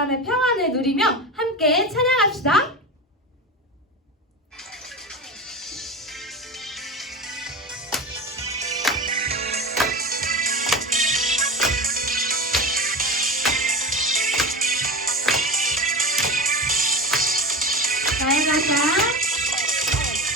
마음의 평안을 누리며 함께 찬양합시다.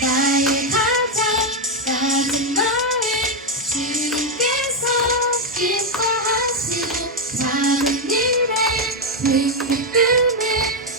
나의 가장 작은 마음 주님께서 기뻐하시고 작은 일에 큰 기쁨을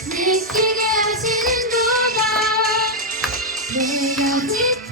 느끼게 하시는도다. 내가 지쳐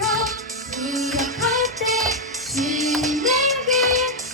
무력할 때 주님 내게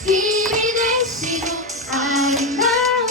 힘이 되시고 아름다운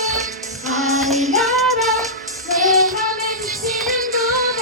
아름다운 내 맘에 주시는도다.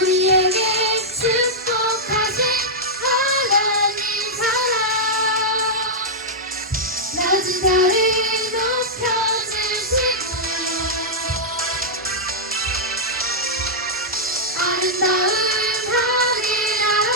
우리에게 축복하신 하나님 사랑 낮은 달을 높여주시고 아름다운 하늘나라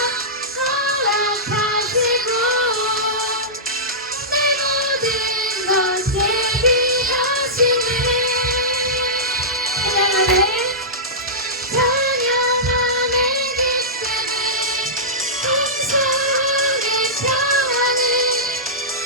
허락하시고 내 모든 것 대비하시네. 찬양하네 기쁨을 감사하네 평안을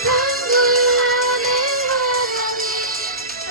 간구하네 하나님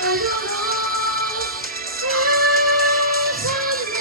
아도록 하셨네.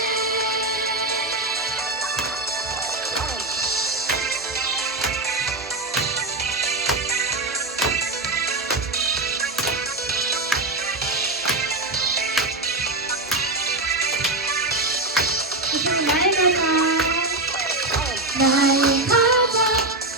나의 가장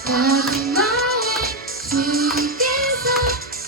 작은 마음 주님께서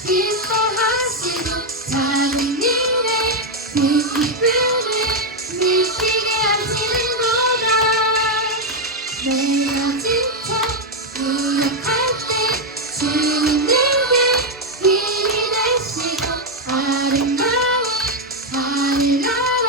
기뻐하시고 작은 일에 큰 기쁨을 느끼게 하시는도다. 내가 지쳐 무력할 때 주님 내게 힘이 되시고 아름다운 하늘나라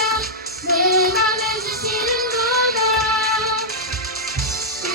내 맘에 주시는도다.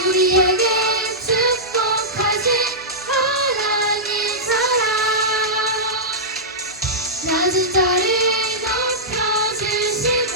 우리에게 축복하신 하나님 사랑 낮은 자를 높여주시고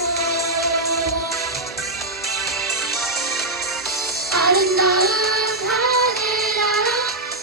아름다운 하늘나라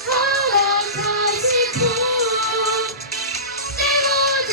허락하시고 내 모든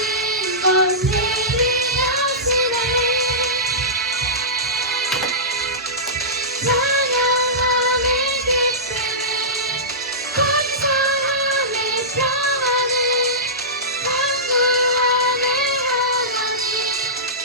것 대리하시네. 찬양하네 기쁨을 감사하네 평안을 간구하네 하나님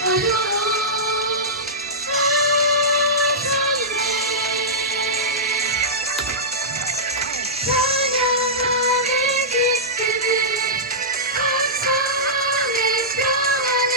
아도록 하셨네. 찬양하네 기쁨을 감사하네 평안을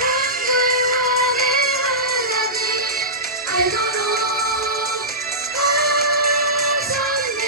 간구하네 하나님 알도록 하셨네.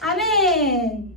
아멘.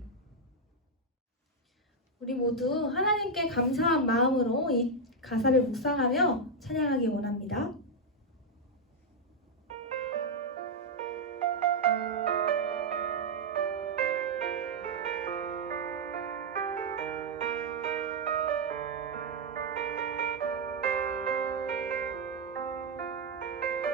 우리 모두 하나님께 감사한 마음으로 이 가사를 묵상하며 찬양하기 원합니다.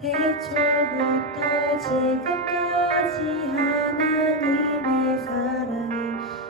태초부터 지금까지 하나님의 사랑이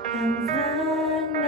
항상 날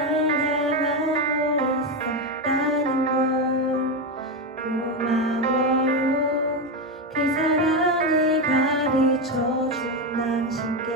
향하고 있었다는 걸 고마워요. 그 사랑을 가르쳐준 당신께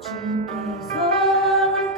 주께서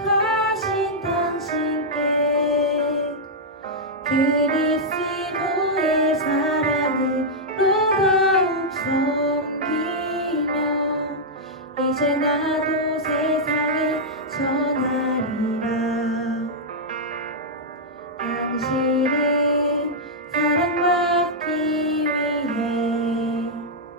허락하신 당신께 그리스도의 사랑으로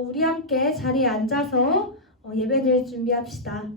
우리 함께 자리에 앉아서 예배드릴 준비합시다.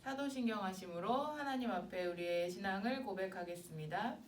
사도신경하심으로 하나님 앞에 우리의 신앙을 고백하겠습니다.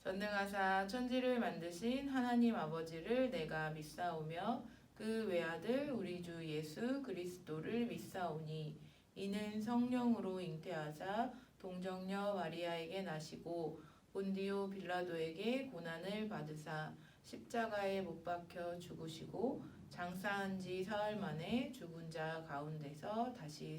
전능하사 천지를 만드신 하나님 아버지를 내가 믿사오며 그 외아들 우리 주 예수 그리스도를 믿사오니 이는 성령으로 잉태하사 동정녀 마리아에게 나시고 본디오 빌라도에게 고난을 받으사 십자가에 못 박혀 죽으시고 장사한 지 사흘 만에 죽은 자 가운데서 다시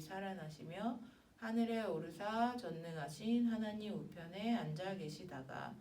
살아나시며 하늘에 오르사 전능하신 하나님 우편에 앉아 계시다가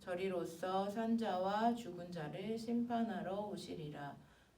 저리로서 산자와 죽은 자를 심판하러 오시리라.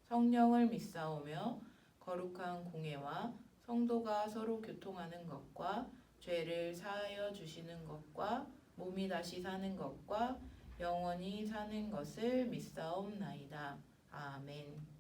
성령을 믿사오며 거룩한 공회와 성도가 서로 교통하는 것과 죄를 사하여 주시는 것과 몸이 다시 사는 것과 영원히 사는 것을 믿사옵나이다. 아멘.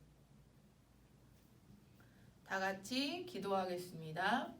다 같이 기도하겠습니다.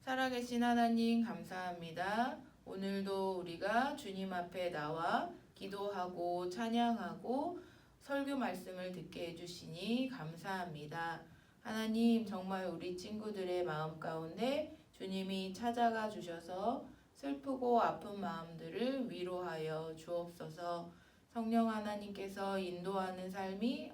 살아계신 하나님 감사합니다. 오늘도 우리가 주님 앞에 나와 기도하고 찬양하고 설교 말씀을 듣게 해주시니 감사합니다. 하나님 정말 우리 친구들의 마음 가운데 주님이 찾아가 주셔서 슬프고 아픈 마음들을 위로하여 주옵소서. 성령 하나님께서 인도하는 삶이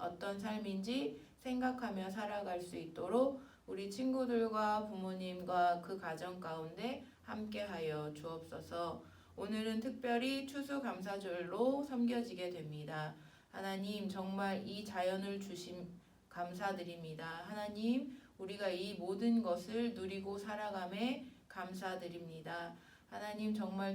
어떤 삶인지 생각하며 살아갈 수 있도록 우리 친구들과 부모님과 그 가정 가운데 함께하여 주옵소서. 오늘은 특별히 추수감사절로 섬겨지게 됩니다. 하나님 정말 이 자연을 주심 감사드립니다. 하나님 우리가 이 모든 것을 누리고 살아감에 감사드립니다. 하나님 정말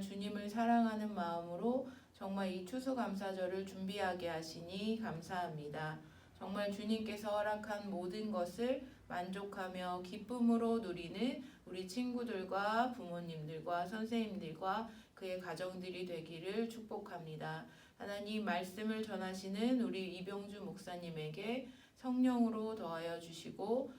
주님을 사랑하는 마음으로 정말 이 추수감사절을 준비하게 하시니 감사합니다. 정말 주님께서 허락한 모든 것을 만족하며 기쁨으로 누리는 우리 친구들과 부모님들과 선생님들과 그의 가정들이 되기를 축복합니다. 하나님 말씀을 전하시는 우리 이병주 목사님에게 성령으로 더하여 주시고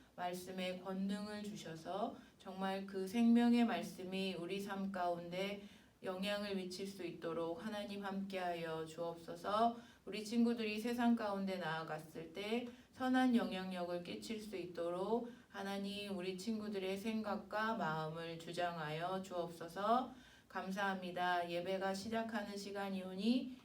말씀의 권능을 주셔서 정말 그 생명의 말씀이 우리 삶 가운데 영향을 미칠 수 있도록 하나님 함께하여 주옵소서. 우리 친구들이 세상 가운데 나아갔을 때 선한 영향력을 끼칠 수 있도록 하나님 우리 친구들의 생각과 마음을 주장하여 주옵소서. 감사합니다. 예배가 시작하는 시간이오니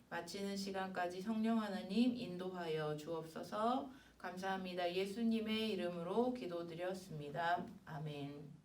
마치는 시간까지 성령 하나님 인도하여 주옵소서. 감사합니다. 예수님의 이름으로 기도드렸습니다. 아멘.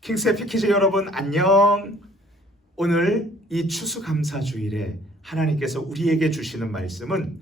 킹스의 피키즈 여러분 안녕. 오늘 이 추수감사주일에 하나님께서 우리에게 주시는 말씀은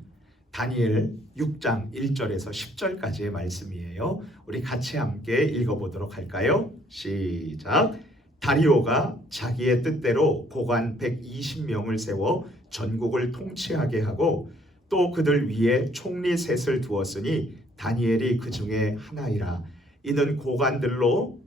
다니엘 6장 1절에서 10절까지의 말씀이에요. 우리 같이 함께 읽어보도록 할까요? 시작. 다리오가 자기의 뜻대로 고관 120명을 세워 전국을 통치하게 하고 또 그들 위에 총리 셋을 두었으니 다니엘이 그 중에 하나이라. 이는 고관들로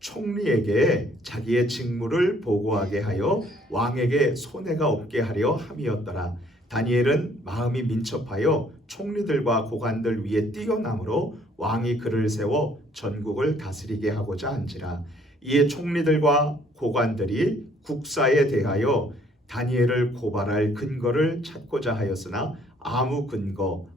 총리에게 자기의 직무를 보고하게 하여 왕에게 손해가 없게 하려 함이었더라. 다니엘은 마음이 민첩하여 총리들과 고관들 위에 뛰어남으로 왕이 그를 세워 전국을 다스리게 하고자 한지라. 이에 총리들과 고관들이 국사에 대하여 다니엘을 고발할 근거를 찾고자 하였으나 아무 근거,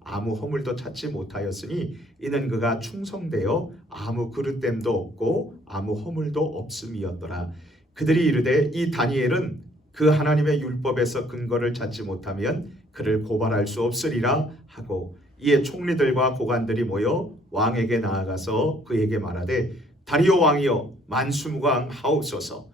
아무 허물도 찾지 못하였으니 이는 그가 충성되어 아무 그릇됨도 없고 아무 허물도 없음이었더라. 그들이 이르되 이 다니엘은 그 하나님의 율법에서 근거를 찾지 못하면 그를 고발할 수 없으리라 하고 이에 총리들과 고관들이 모여 왕에게 나아가서 그에게 말하되 다리오 왕이여 만수무강하옵소서.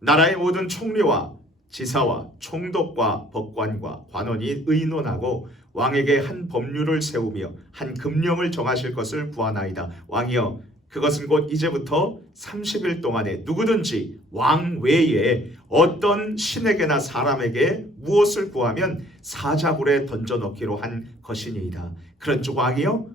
나라의 모든 총리와 지사와 총독과 법관과 관원이 의논하고 왕에게 한 법률을 세우며 한 금령을 정하실 것을 구하나이다. 왕이여 그것은 곧 이제부터 30일 동안에 누구든지 왕 외에 어떤 신에게나 사람에게 무엇을 구하면 사자굴에 던져넣기로 한 것이니이다. 그런즉 왕이여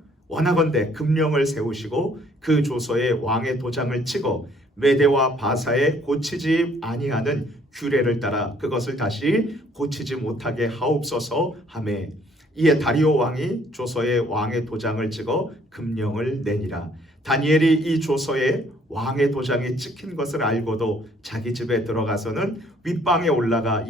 원하건대 금령을 세우시고 그 조서에 왕의 도장을 찍어 메대와 바사에 고치지 아니하는 규례를 따라 그것을 다시 고치지 못하게 하옵소서 하매 이에 다리오 왕이 조서에 왕의 도장을 찍어 금령을 내니라. 다니엘이 이 조서에 왕의 도장이 찍힌 것을 알고도 자기 집에 들어가서는 윗방에 올라가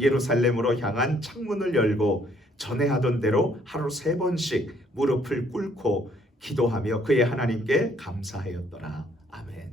예루살렘으로 향한 창문을 열고 전에 하던 대로 하루 3번씩 무릎을 꿇고 기도하며 그의 하나님께 감사하였더라. 아멘.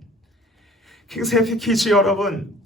킹세피 키즈 여러분,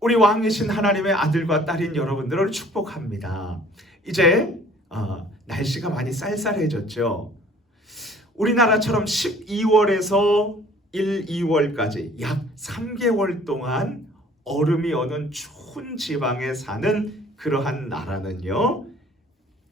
우리 왕이신 하나님의 아들과 딸인 여러분들을 축복합니다. 이제 날씨가 많이 쌀쌀해졌죠. 우리나라처럼 12월에서 1, 2월까지 약 3개월 동안 얼음이 오는 추운 지방에 사는 그러한 나라는요,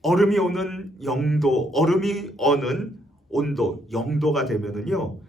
얼음이 오는 영도, 얼음이 오는 온도, 영도가 되면은요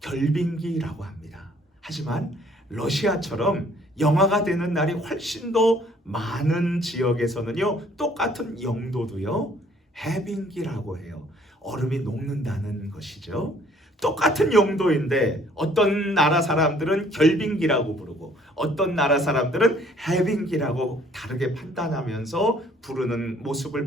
결빙기라고 합니다. 하지만 러시아처럼 영하가 되는 날이 훨씬 더 많은 지역에서는요 똑같은 영도도요 해빙기라고 해요. 얼음이 녹는다는 것이죠. 똑같은 영도인데 어떤 나라 사람들은 결빙기라고 부르고 어떤 나라 사람들은 해빙기라고 다르게 판단하면서 부르는 모습을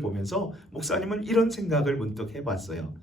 보면서 목사님은 이런 생각을 문득 해봤어요.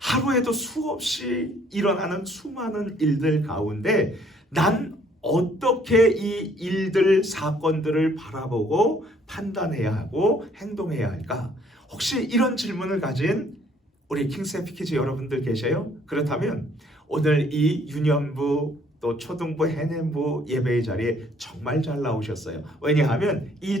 하루에도 수없이 일어나는 수많은 일들 가운데 난 어떻게 이 일들, 사건들을 바라보고 판단해야 하고 행동해야 할까? 혹시 이런 질문을 가진 우리 킹세피 키즈 여러분들 계세요? 그렇다면 오늘 이 유년부 또 초등부 해냄부 예배의 자리에 정말 잘 나오셨어요. 왜냐하면 이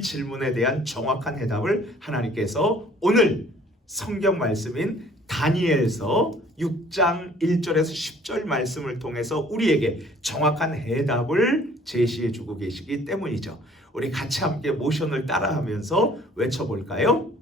질문에 대한 정확한 해답을 하나님께서 오늘 성경 말씀인 다니엘서 6장 1절에서 10절 말씀을 통해서 우리에게 정확한 해답을 제시해 주고 계시기 때문이죠. 우리 같이 함께 모션을 따라하면서 외쳐볼까요?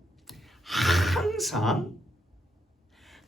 항상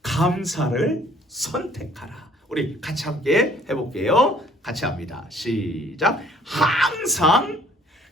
감사를 선택하라. 우리 같이 함께 해볼게요. 같이 합니다. 시작. 항상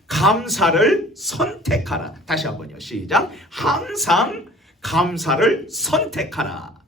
감사를 선택하라. 다시 한번요. 시작. 항상 감사를 선택하라.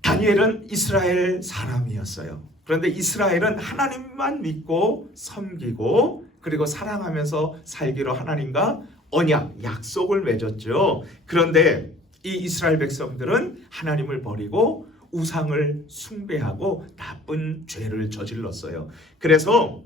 다니엘은 이스라엘 사람이었어요. 그런데 이스라엘은 하나님만 믿고 섬기고 그리고 사랑하면서 살기로 하나님과 언약, 약속을 맺었죠. 그런데 이 이스라엘 백성들은 하나님을 버리고 우상을 숭배하고 나쁜 죄를 저질렀어요. 그래서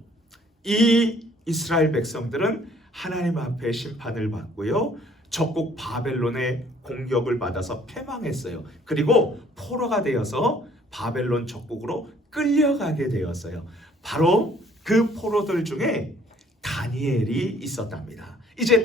이 이스라엘 백성들은 하나님 앞에 심판을 받고요. 적국 바벨론의 공격을 받아서 패망했어요. 그리고 포로가 되어서 바벨론 적국으로 끌려가게 되었어요. 바로 그 포로들 중에 다니엘이 있었답니다. 이제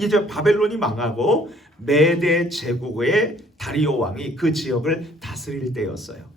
이제 바벨론이 망하고 메대 제국의 다리오 왕이 그 지역을 다스릴 때였어요.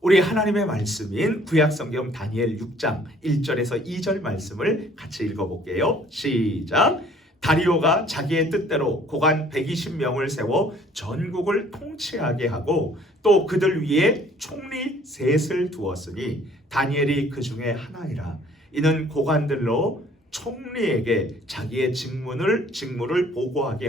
우리 하나님의 말씀인 구약성경 다니엘 6장 1절에서 2절 말씀을 같이 읽어볼게요. 시작. 다리오가 자기의 뜻대로 고관 120명을 세워 전국을 통치하게 하고 또 그들 위에 총리 셋을 두었으니 다니엘이 그 중에 하나이라. 이는 고관들로 총리에게 자기의 직무를 보고하게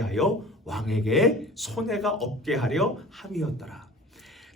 하여 왕에게 손해가 없게 하려 함이었더라.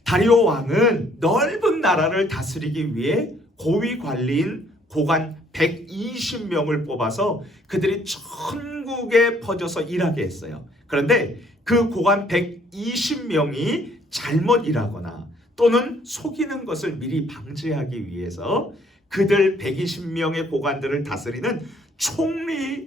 다리오 왕은 넓은 나라를 다스리기 위해 고위 관리인 고관 120명을 뽑아서 그들이 전국에 퍼져서 일하게 했어요. 그런데 그 고관 120명이 잘못 일하거나 또는 속이는 것을 미리 방지하기 위해서 그들 120명의 고관들을 다스리는 총리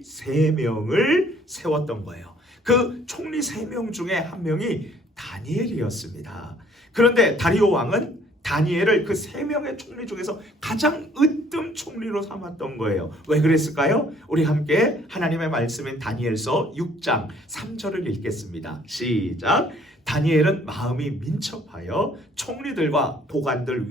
3명을 세웠던 거예요. 그 총리 3명 중에 한 명이 다니엘이었습니다. 그런데 다리오 왕은 다니엘을 그 3명의 총리 중에서 가장 으뜸 총리로 삼았던 거예요. 왜 그랬을까요? 우리 함께 하나님의 말씀인 다니엘서 6장 3절을 읽겠습니다. 시작. 다니엘은 마음이 민첩하여 총리들과 고관들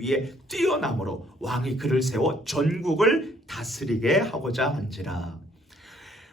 위에 뛰어남으로 왕이 그를 세워 전국을 다스리게 하고자 한지라.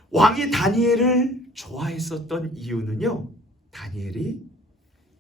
왕이 다니엘을 좋아했었던 이유는요, 다니엘이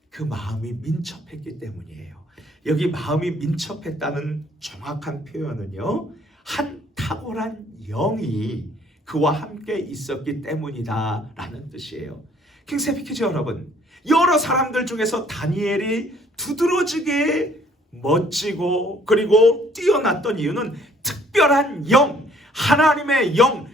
그 마음이 민첩했기 때문이에요. 여기 마음이 민첩했다는 정확한 표현은요, 한 탁월한 영이 그와 함께 있었기 때문이다 라는 뜻이에요. 킹세피 키즈 여러분, 여러 사람들 중에서 다니엘이 두드러지게 멋지고 그리고 뛰어났던 이유는 특별한 영, 하나님의 영,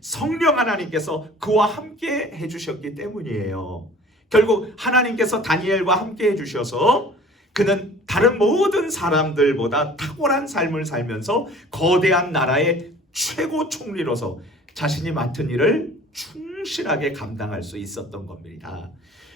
성령 하나님께서 그와 함께 해주셨기 때문이에요. 결국 하나님께서 다니엘과 함께 해주셔서 그는 다른 모든 사람들보다 탁월한 삶을 살면서 거대한 나라의 최고 총리로서 자신이 맡은 일을 충실하게 감당할 수 있었던 겁니다.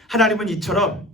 하나님은 이처럼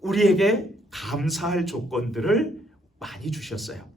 우리에게 감사할 조건들을 많이 주셨어요.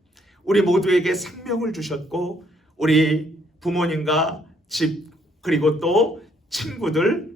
우리 모두에게 생명을 주셨고, 우리 부모님과 집, 그리고 또 친구들,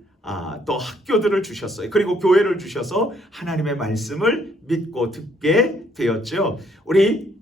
또 학교들을 주셨어요. 그리고 교회를 주셔서 하나님의 말씀을 믿고 듣게 되었죠. 우리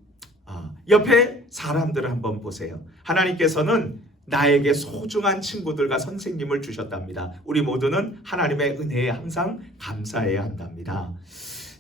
옆에 사람들을 한번 보세요. 하나님께서는 나에게 소중한 친구들과 선생님을 주셨답니다. 우리 모두는 하나님의 은혜에 항상 감사해야 한답니다.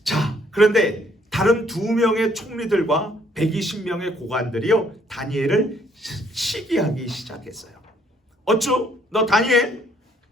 자, 그런데 다른 2명의 총리들과 120명의 고관들이요, 다니엘을 시기하기 시작했어요. 어쭈? 너 다니엘?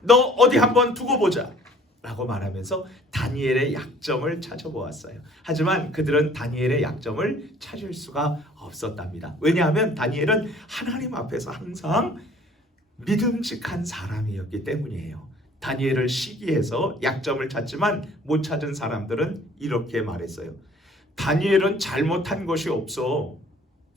너 어디 한번 두고 보자 라고 말하면서 다니엘의 약점을 찾아보았어요. 하지만 그들은 다니엘의 약점을 찾을 수가 없었답니다. 왜냐하면 다니엘은 하나님 앞에서 항상 믿음직한 사람이었기 때문이에요. 다니엘을 시기해서 약점을 찾지만 못 찾은 사람들은 이렇게 말했어요. 다니엘은 잘못한 것이 없어.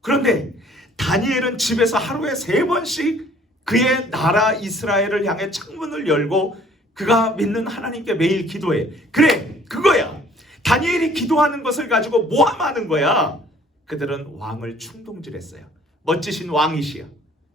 그런데 다니엘은 집에서 하루에 3번씩 그의 나라 이스라엘을 향해 창문을 열고 그가 믿는 하나님께 매일 기도해. 그래, 그거야. 다니엘이 기도하는 것을 가지고 모함하는 거야. 그들은 왕을 충동질했어요. 멋지신 왕이시여,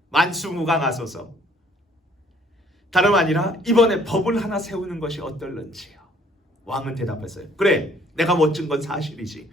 만수무강하소서. 다름 아니라 이번에 법을 하나 세우는 것이 어떨는지요. 왕은 대답했어요. 그래, 내가 멋진 건 사실이지.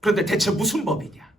그런데 대체 무슨 법이냐?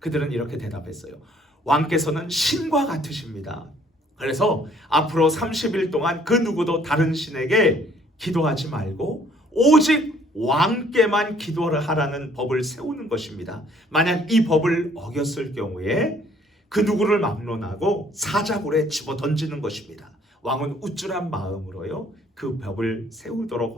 그들은 이렇게 대답했어요. 왕께서는 신과 같으십니다. 그래서 앞으로 30일 동안 그 누구도 다른 신에게 기도하지 말고 오직 왕께만 기도를 하라는 법을 세우는 것입니다. 만약 이 법을 어겼을 경우에 그 누구를 막론하고 사자굴에 집어 던지는 것입니다. 왕은 우쭐한 마음으로요, 그 법을 세우도록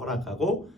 허락하고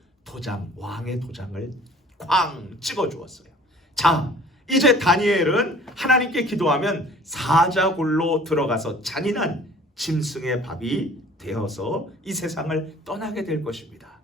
왕의 도장을 쾅 찍어 주었어요. 자, 이제 다니엘은 하나님께 기도하면 사자굴로 들어가서 잔인한 짐승의 밥이 되어서 이 세상을 떠나게 될 것입니다.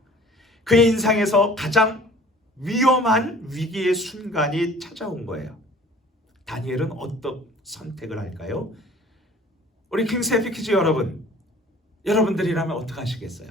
그의 인생에서 가장 위험한 위기의 순간이 찾아온 거예요. 다니엘은 어떤 선택을 할까요? 우리 킹스해피 퀴즈 여러분들이라면 어떻게 하시겠어요?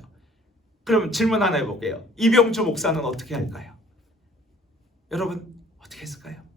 그럼 질문 하나 해볼게요. 이병주 목사는 어떻게 할까요? 여러분 어떻게 했을까요?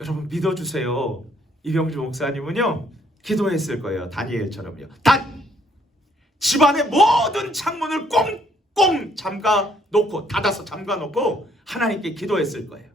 여러분 믿어주세요. 이병주 목사님은요, 기도했을 거예요. 다니엘처럼요. 집안의 모든 창문을 꽁꽁 닫아서 잠가 놓고 하나님께 기도했을 거예요.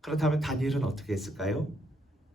그렇다면 다니엘은 어떻게 했을까요?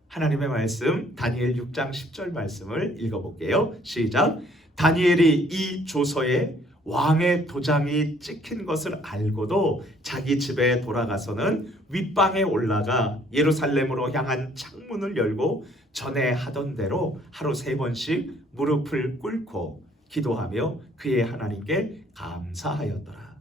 하나님의 말씀, 다니엘 6장 10절 말씀을 읽어볼게요. 시작. 다니엘이 이 조서에 왕의 도장이 찍힌 것을 알고도 자기 집에 돌아가서는 윗방에 올라가 예루살렘으로 향한 창문을 열고 전에 하던 대로 하루 3번씩 무릎을 꿇고 기도하며 그의 하나님께 감사하였더라.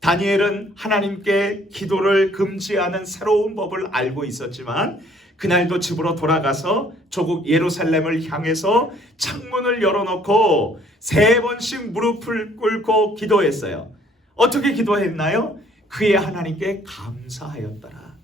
다니엘은 하나님께 기도를 금지하는 새로운 법을 알고 있었지만 그날도 집으로 돌아가서 조국 예루살렘을 향해서 창문을 열어놓고 3번씩 무릎을 꿇고 기도했어요. 어떻게 기도했나요? 그의 하나님께 감사하였더라.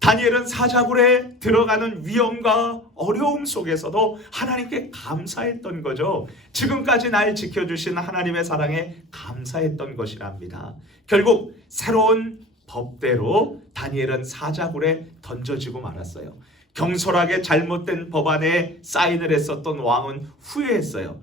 다니엘은 사자굴에 들어가는 위험과 어려움 속에서도 하나님께 감사했던 거죠. 지금까지 날 지켜주신 하나님의 사랑에 감사했던 것이랍니다. 결국 새로운 법대로 다니엘은 사자굴에 던져지고 말았어요. 경솔하게 잘못된 법안에 사인을 했었던 왕은 후회했어요.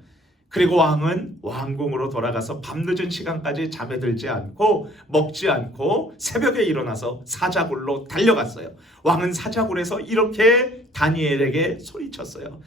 그리고 왕은 왕궁으로 돌아가서 밤늦은 시간까지 잠에 들지 않고 먹지 않고 새벽에 일어나서 사자굴로 달려갔어요. 왕은 사자굴에서 이렇게 다니엘에게 소리쳤어요.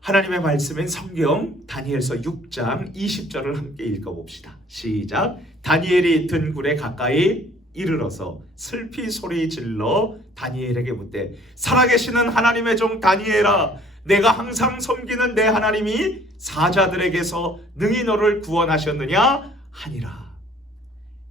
하나님의 말씀인 성경 다니엘서 6장 20절을 함께 읽어봅시다. 시작. 다니엘이 든 굴에 가까이 이르러서 슬피 소리 질러 다니엘에게 묻되 살아계시는 하나님의 종 다니엘아, 내가 항상 섬기는 내 하나님이 사자들에게서 능히 너를 구원하셨느냐 하니라.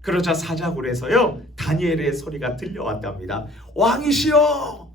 그러자 사자굴에서요 다니엘의 소리가 들려왔답니다. 왕이시여,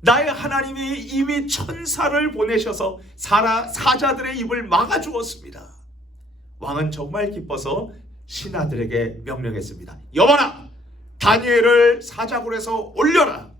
나의 하나님이 이미 천사를 보내셔서 사자들의 입을 막아주었습니다. 왕은 정말 기뻐서 신하들에게 명령했습니다. 여봐라, 다니엘을 사자굴에서 올려라.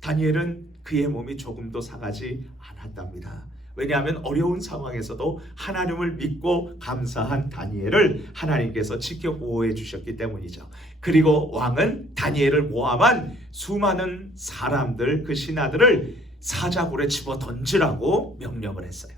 다니엘은 그의 몸이 조금도 상하지 않았답니다. 왜냐하면 어려운 상황에서도 하나님을 믿고 감사한 다니엘을 하나님께서 지켜 보호해 주셨기 때문이죠. 그리고 왕은 다니엘을 모함한 수많은 사람들, 그 신하들을 사자굴에 집어 던지라고 명령을 했어요.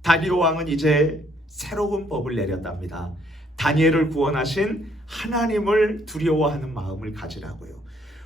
다리오 왕은 이제 새로운 법을 내렸답니다. 다니엘을 구원하신 하나님을 두려워하는 마음을 가지라고요.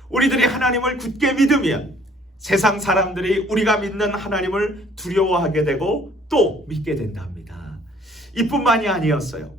우리들이 하나님을 굳게 믿으면 세상 사람들이 우리가 믿는 하나님을 두려워하게 되고 또 믿게 된답니다. 이뿐만이 아니었어요.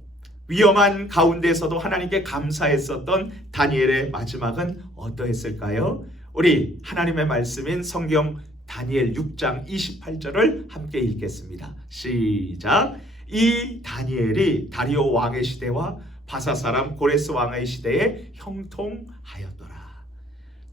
위험한 가운데서도 하나님께 감사했었던 다니엘의 마지막은 어떠했을까요? 우리 하나님의 말씀인 성경 다니엘 6장 28절을 함께 읽겠습니다. 시작. 이 다니엘이 다리오 왕의 시대와 바사 사람 고레스 왕의 시대에 형통하였더라.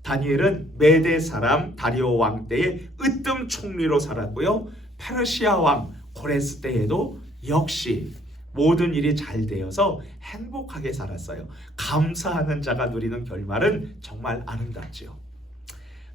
다니엘은 메대 사람 다리오 왕 때에 으뜸 총리로 살았고요. 페르시아 왕 고레스 때에도 역시 모든 일이 잘 되어서 행복하게 살았어요. 감사하는 자가 누리는 결말은 정말 아름답지요.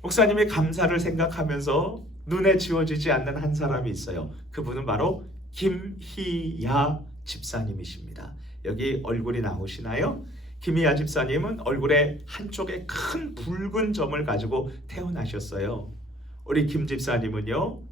목사님이 감사를 생각하면서 눈에 지워지지 않는 한 사람이 있어요. 그분은 바로 김희야 집사님이십니다. 여기 얼굴이 나오시나요? 김희야 집사님은 얼굴에 한쪽에 큰 붉은 점을 가지고 태어나셨어요. 우리 김 집사님은요,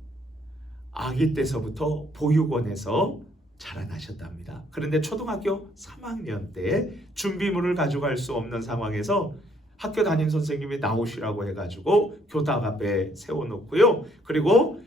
아기 때서부터 보육원에서 자라나셨답니다. 그런데 초등학교 3학년 때 준비물을 가져갈 수 없는 상황에서 학교 담임 선생님이 나오시라고 해가지고 교탁 앞에 세워놓고요. 그리고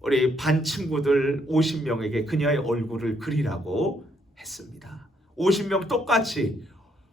우리 반 친구들 50명에게 그녀의 얼굴을 그리라고 했습니다. 50명 똑같이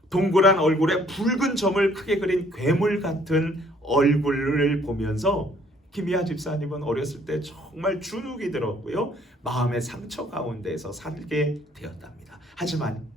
동그란 얼굴에 붉은 점을 크게 그린 괴물 같은 얼굴을 보면서 김희아 집사님은 어렸을 때 정말 주눅이 들었고요. 마음의 상처 가운데에서 살게 되었답니다. 하지만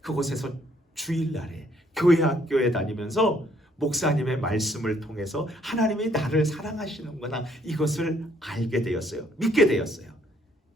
그곳에서 주일날에 교회 학교에 다니면서 목사님의 말씀을 통해서 하나님이 나를 사랑하시는구나, 이것을 알게 되었어요. 믿게 되었어요.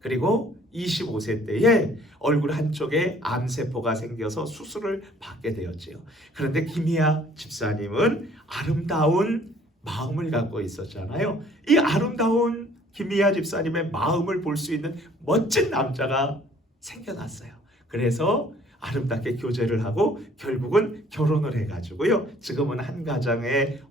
그리고 25세 때에 얼굴 한쪽에 암세포가 생겨서 수술을 받게 되었지요. 그런데 김희아 집사님은 아름다운 마음을 갖고 있었잖아요. 이 아름다운 김희아 집사님의 마음을 볼 수 있는 멋진 남자가 생겨났어요. 그래서 아름답게 교제를 하고 결국은 결혼을 해가지고요. 지금은 한 가정의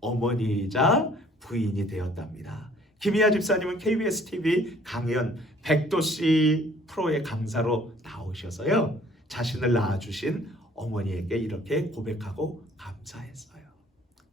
어머니이자 부인이 되었답니다. 김희아 집사님은 KBS TV 강연 백도씨 프로의 강사로 나오셔서요. 자신을 낳아주신 어머니에게 이렇게 고백하고 감사했어요.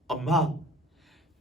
엄마,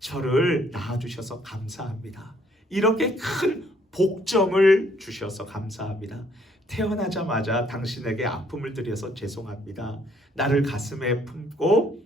저를 낳아주셔서 감사합니다. 이렇게 큰 복점을 주셔서 감사합니다. 태어나자마자 당신에게 아픔을 드려서 죄송합니다. 나를 가슴에 품고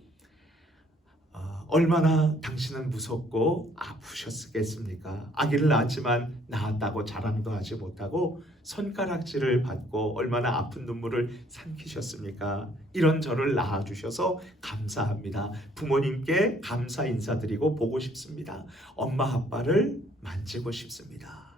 얼마나 당신은 무섭고 아프셨겠습니까? 아기를 낳았지만 낳았다고 자랑도 하지 못하고 손가락질을 받고 얼마나 아픈 눈물을 삼키셨습니까? 이런 저를 낳아주셔서 감사합니다. 부모님께 감사 인사드리고 보고 싶습니다. 엄마 아빠를 만지고 싶습니다.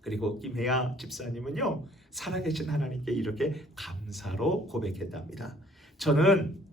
그리고 김혜아 집사님은요, 살아계신 하나님께 이렇게 감사로 고백했답니다. 저는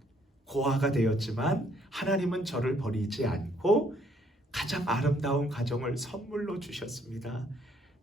고아가 되었지만 하나님은 저를 버리지 않고 가장 아름다운 가정을 선물로 주셨습니다.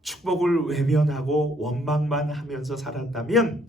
축복을 외면하고 원망만 하면서 살았다면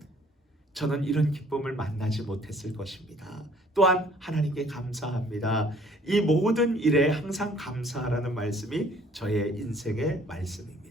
저는 이런 기쁨을 만나지 못했을 것입니다. 또한 하나님께 감사합니다. 이 모든 일에 항상 감사하라는 말씀이 저의 인생의 말씀입니다.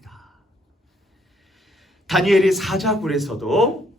다니엘이 사자굴에서도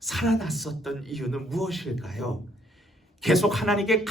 살아났었던 이유는 무엇일까요? 계속 하나님께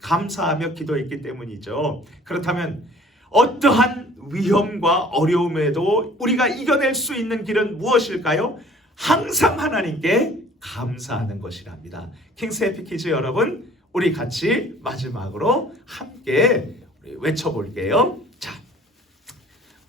감사하며 기도했기 때문이죠. 그렇다면 어떠한 위험과 어려움에도 우리가 이겨낼 수 있는 길은 무엇일까요? 항상 하나님께 감사하는 것이랍니다. 킹스 해피 키즈 여러분, 우리 같이 마지막으로 함께 외쳐볼게요. 자,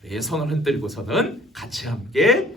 우리 손을 흔들고서는 같이 함께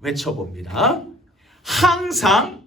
외쳐봅니다. 항상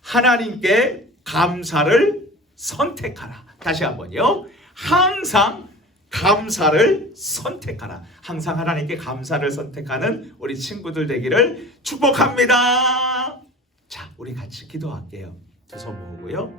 하나님께 감사를 선택하라. 다시 한번요. 항상 감사를 선택하라. 항상 하나님께 감사를 선택하는 우리 친구들 되기를 축복합니다. 자, 우리 같이 기도할게요. 두 손 모으고요.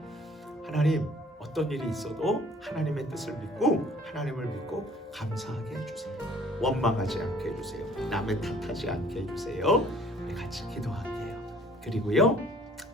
하나님 어떤 일이 있어도 하나님의 뜻을 믿고 하나님을 믿고 감사하게 해주세요. 원망하지 않게 해주세요. 남의 탓하지 않게 해주세요. 우리 같이 기도할게요. 그리고요,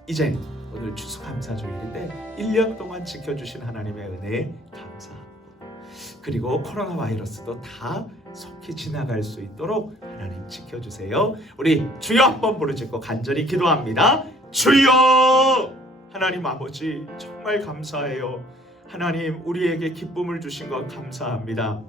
이제 오늘 추수감사주일인데 1년 동안 지켜주신 하나님의 은혜에 감사하고, 그리고 코로나 바이러스도 다 속히 지나갈 수 있도록 하나님 지켜주세요. 우리 주여 한번 부르짖고 간절히 기도합니다. 주여! 하나님 아버지 정말 감사해요. 하나님 우리에게 기쁨을 주신 것 감사합니다.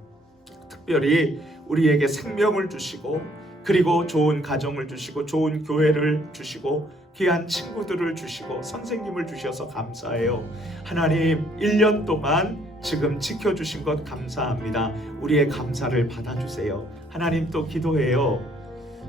특별히 우리에게 생명을 주시고, 그리고 좋은 가정을 주시고, 좋은 교회를 주시고, 귀한 친구들을 주시고, 선생님을 주셔서 감사해요. 하나님 1년 동안 지금 지켜주신 것 감사합니다. 우리의 감사를 받아주세요. 하나님 또 기도해요.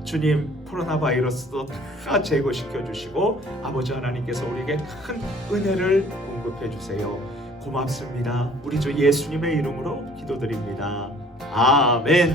주님 코로나 바이러스도 다 제거시켜 주시고 아버지 하나님께서 우리에게 큰 은혜를 공급해 주세요. 고맙습니다. 우리 주 예수님의 이름으로 기도드립니다. 아멘.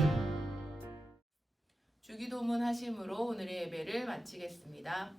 주기도문 하심으로 오늘의 예배를 마치겠습니다.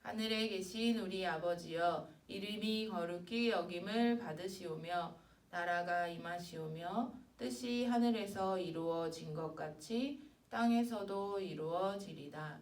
하늘에 계신 우리 아버지여, 이름이 거룩히 여김을 받으시오며 나라가 임하시오며 뜻이 하늘에서 이루어진 것 같이 땅에서도 이루어지리다.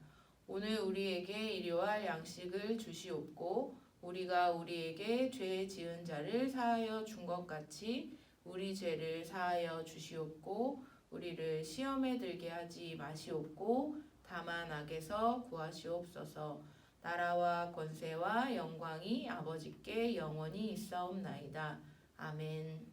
오늘 우리에게 일용할 양식을 주시옵고, 우리가 우리에게 죄 지은 자를 사하여 준 것 같이 우리 죄를 사하여 주시옵고, 우리를 시험에 들게 하지 마시옵고, 다만 악에서 구하시옵소서. 나라와 권세와 영광이 아버지께 영원히 있사옵나이다. 아멘.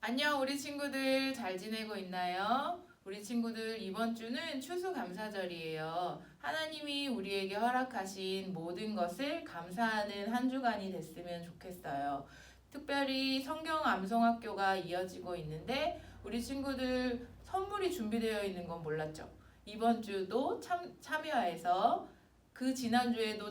안녕, 우리 친구들 잘 지내고 있나요? 우리 친구들 이번 주는 추수감사절이에요. 하나님이 우리에게 허락하신 모든 것을 감사하는 한 주간이 됐으면 좋겠어요. 특별히 성경 암송학교가 이어지고 있는데 우리 친구들 선물이 준비되어 있는 건 몰랐죠? 이번 주도 참여해서 그 지난주에도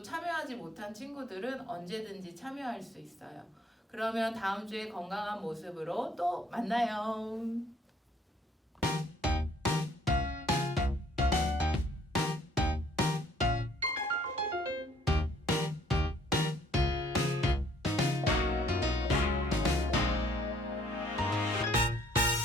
참여하지 못한 친구들은 언제든지 참여할 수 있어요. 그러면 다음 주에 건강한 모습으로 또 만나요.